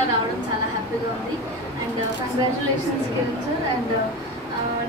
గా రావడం చాలా హ్యాపీగా ఉంది. And congratulations Kiran sir. And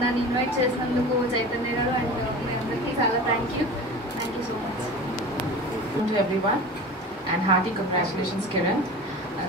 నన్ను ఇన్వైట్ చేసినందుకు చైతన్య గారు అండ్ మీ అందరికీ చాలా thank you so much. To everyone and hearty congratulations Kiran.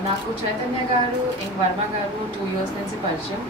నాకు చైతన్య గారు అండ్ వర్మ గారు 2 years నుంచి పరిచయం.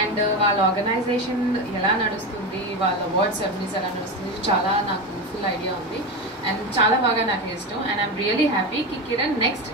అండ్ వాళ్ళ ఆర్గనైజేషన్ ఎలా నడుస్తుంది, వాళ్ళ అవార్డ్ సెరమనీస్ ఎలా నడుస్తుంది చాలా నాకు ఫుల్ ఐడియా ఉంది. అండ్ చాలా బాగా నాకు ఇష్టం. అండ్ ఐఎమ్ రియలీ హ్యాపీ కి కిరణ్ నెక్స్ట్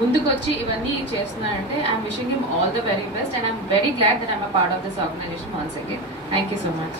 ముందుకు వచ్చి ఇవన్నీ చేస్తున్నారంటే I'm wishing him all the very best. And I'm very glad that I'm a part of this organization once again. Thank you so much.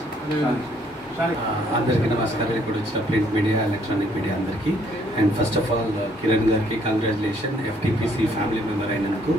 అందరికీ నమస్కారం. ఇప్పుడు వచ్చిన ప్రింట్ మీడియా, ఎలక్ట్రానిక్ మీడియా అందరికీ. And first of all Kiran గారికి congratulation FTPC family member అయినందుకు.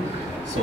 So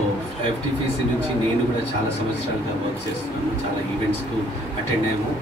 FTPC నుంచి నేను కూడా చాలా సంవత్సరాలుగా వర్క్ చేస్తున్నాను, చాలా ఈవెంట్స్కు అటెండ్ అయ్యాము.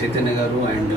చైతన్య గారు అండ్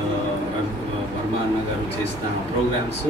వర్మ అన్న గారు చేసిన ప్రోగ్రామ్స్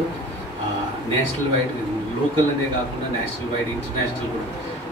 నేషనల్ వైడ్, లోకల్ అనే కాకుండా నేషనల్ వైడ్, ఇంటర్నేషనల్ కూడా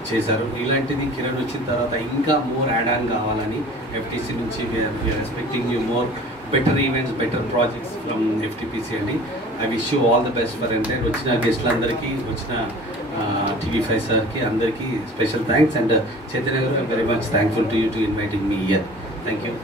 చేశారు. ఇలాంటిది కిరణ్ వచ్చిన తర్వాత ఇంకా మోర్ యాడ్ ఆన్ కావాలని FTC నుంచి we are expecting you more better events, better projects from FTPC అండి. I wish you all the best for entire. వచ్చిన గెస్ట్లందరికీ, వచ్చిన TV5 సార్కి అందరికీ స్పెషల్ థ్యాంక్స్. అండ్ చైతన్య గారు I'm very much thankful to you to inviting me here. Thank you.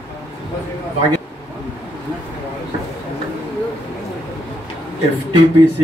FTPC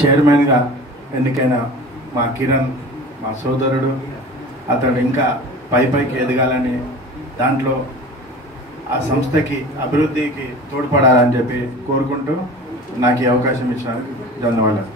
చైర్మన్గా ఎన్నికైన మా కిరణ్, మా సోదరుడు, అతడు ఇంకా పైకి ఎదగాలని, దాంట్లో ఆ సంస్థకి అభివృద్ధికి తోడ్పడాలని చెప్పి కోరుకుంటూ నాకు ఈ అవకాశం ఇచ్చినందుకు ధన్యవాదాలు.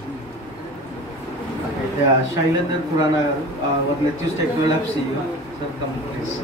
Shailendra Khurana garu, our Let's Techno Lab CEO, sir, come please.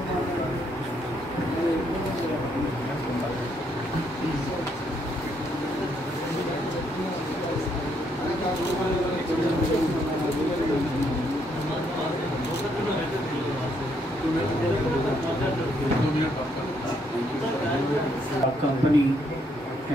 Our company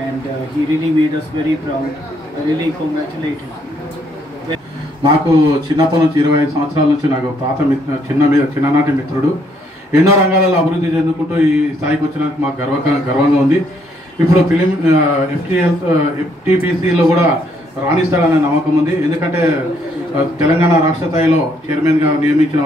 and he really made us very proud. I really congratulate him. నాకు చిన్నప్పటి నుంచి 25 సంవత్సరాల నుంచి నాకు పాత చిన్ననాటి మిత్రుడు. ఎన్నో రంగాలలో అభివృద్ధి చెందుకుంటూ ఈ స్థాయికి వచ్చినందుకు మాకు గర్వంగా ఉంది. ఇప్పుడు ఫిలిం FTPCలో కూడా రాణిస్తాడనే నమ్మకం ఉంది. ఎందుకంటే తెలంగాణ రాష్ట్ర స్థాయిలో చైర్మన్గా నియమించిన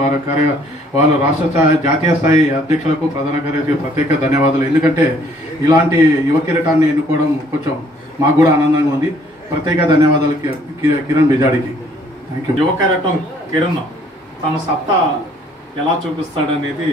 వాళ్ళు రాష్ట్ర స్థాయి, జాతీయ స్థాయి అధ్యక్షులకు, ప్రధాన కార్యదర్శికి ప్రత్యేక ధన్యవాదాలు. ఎందుకంటే ఇలాంటి యువ కిరీటాన్ని ఎన్నుకోవడం కొంచెం మాకు కూడా ఆనందంగా ఉంది. ప్రత్యేక ధన్యవాదాలు కిరణ్ బిజాడికి. Thank you. యువ కెరటం కిరణ్ తన సత్తా ఎలా చూపిస్తాడనేది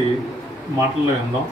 మాటల్లో విందాం.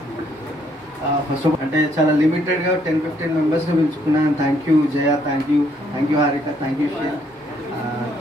ఫస్ట్ ఆఫ్ అంటే చాలా లిమిటెడ్గా 10-15 మెంబర్స్ని పిలుచుకున్నాను. Thank you Jaya, thank you Harika, thank you Sher,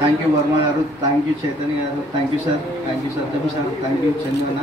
thank you Varma గారు, థ్యాంక్ యూ చైతన్య గారు, thank you sir, thank you Satyam sir, thank you Chandana.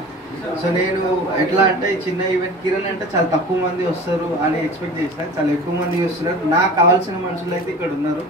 So నేను ఎట్లా అంటే చిన్న ఈవెంట్ కిరణ్ అంటే చాలా తక్కువ మంది వస్తారు అని ఎక్స్పెక్ట్ చేసిన, చాలా ఎక్కువ మంది వస్తున్నారు. నాకు కావాల్సిన మనుషులు అయితే ఇక్కడ ఉన్నారు.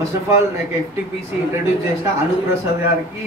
ఫస్ట్ ఆఫ్ ఆల్ నాకు FTPC ఇంట్రడ్యూస్ చేసిన అనూప్ ప్రసాద్ గారికి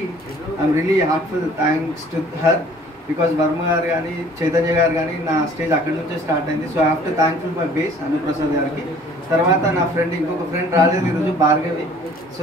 I'm really heartful thanks to her, because Varma గారు కానీ చైతన్య గారు కానీ నా స్టేజ్ అక్కడి నుంచే స్టార్ట్ అయింది. So I have to thankful my base Anup Prasad గారికి. తర్వాత నా ఫ్రెండ్, ఇంకొక ఫ్రెండ్ రాలేదు ఈరోజు, Bhargavi. So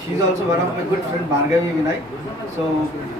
she also one of my good friend Bhargavi Vinay. So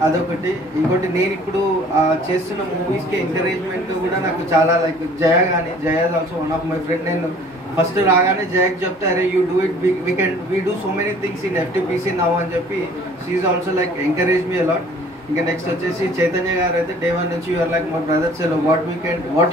అదొకటి. ఇంకోటి నేను ఇప్పుడు చేస్తున్న మూవీస్కి ఎంకరేజ్మెంట్ కూడా నాకు చాలా లైక్ జయ కానీ, Jaya is also one of my friend. నేను ఫస్ట్ రాగానే జయకి చెప్తే అరే you do it, we do so many things in FTPC now అని చెప్పి she also like encourage me a lot. ఇంకా నెక్స్ట్ వచ్చేసి చైతన్య గారు అయితే డే 1 నుంచి you are like my brother, sell what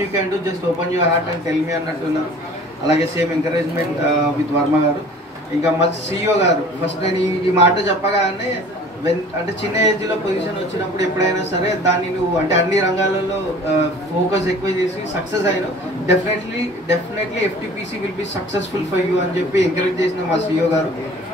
you can do, just open your heart and tell me అన్నట్టున్నారు. అలాగే same encouragement with Varma గారు. ఇంకా మా CEO గారు, ఫస్ట్ నేను ఈ మాట చెప్పగానే అంటే చిన్న ఏజ్లో పొజిషన్ వచ్చినప్పుడు ఎప్పుడైనా సరే దాన్ని నువ్వు అంటే అన్ని రంగాలలో ఫోకస్ ఎక్కువ చేసి సక్సెస్ అయినావు, definitely FTPC will be successful for you అని చెప్పి ఎంకరేజ్ చేసిన మా CEO గారు.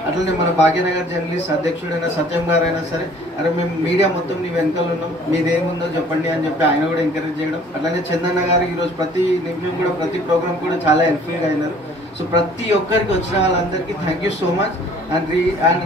అట్లనే మన భాగ్యనగర్ జర్నలిస్ట్ అధ్యక్షుడైన సత్యం గారు అయినా సరే, అరే మేము మీడియా మొత్తం నీ వెనకాల ఉన్నాం, మీదేముందో చెప్పండి అని చెప్పి ఆయన కూడా ఎంకరేజ్ చేయడం. అట్లనే చందన్న గారు ఈరోజు ప్రతి నిమిషం కూడా ప్రతి ప్రోగ్రామ్ కూడా చాలా హెల్ప్ఫుల్గా అయినారు. సో ప్రతి ఒక్కరికి వచ్చిన వాళ్ళందరికీ thank you so much. And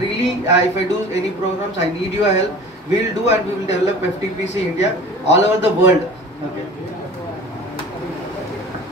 really if I do any programs I need your help, we'll do and we will develop FTPC India all over the world. Okay,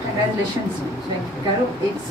congratulations గారు. It's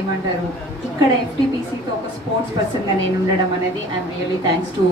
ఏమంటారు, ఇక్కడ FTPCతో ఒక sports పర్సన్గా నేను ఉండడం అనేది I'm really thanks to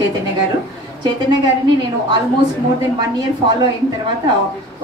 Chaitanya garu. Chaitanya గారిని నేను almost more than 1 year follow అయిన తర్వాత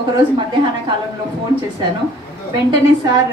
ఒకరోజు మధ్యాహ్న కాలంలో ఫోన్ చేశాను. వెంటనే సార్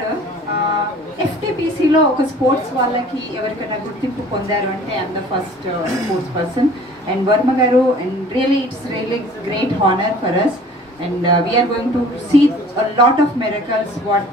FTPCలో ఒక స్పోర్ట్స్ వాళ్ళకి ఎవరికైనా గుర్తింపు పొందారు అంటే I'm the first sports person. And Varma గారు, and really it's really great honour for us. And we are going to see a lot of miracles what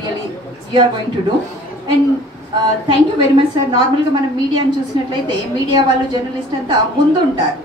really you are going to do. And thank you very much sir. నార్మల్గా మనం మీడియాని చూసినట్లయితే media వాళ్ళు journalist అంతా ముందు ఉంటారు,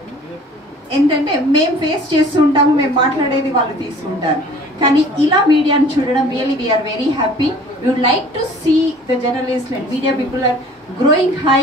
ఏంటంటే మేము ఫేస్ చేస్తూ ఉంటాము, మేము మాట్లాడేది వాళ్ళు తీసుకుంటారు. కానీ ఇలా మీడియాని చూడడం really we're very happy. We would like to see the journalist and media people are growing high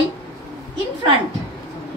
in front,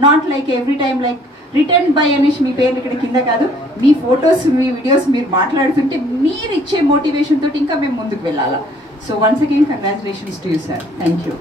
not like every time like return by అనేసి మీ పేర్లు ఇక్కడ కింద కాదు, మీ ఫొటోస్ మీ వీడియోస్ మీరు మాట్లాడుతుంటే మీరు ఇచ్చే మోటివేషన్ తోటి ఇంకా మేము ముందుకు వెళ్ళాలా. So once again congratulations to you sir. Thank you.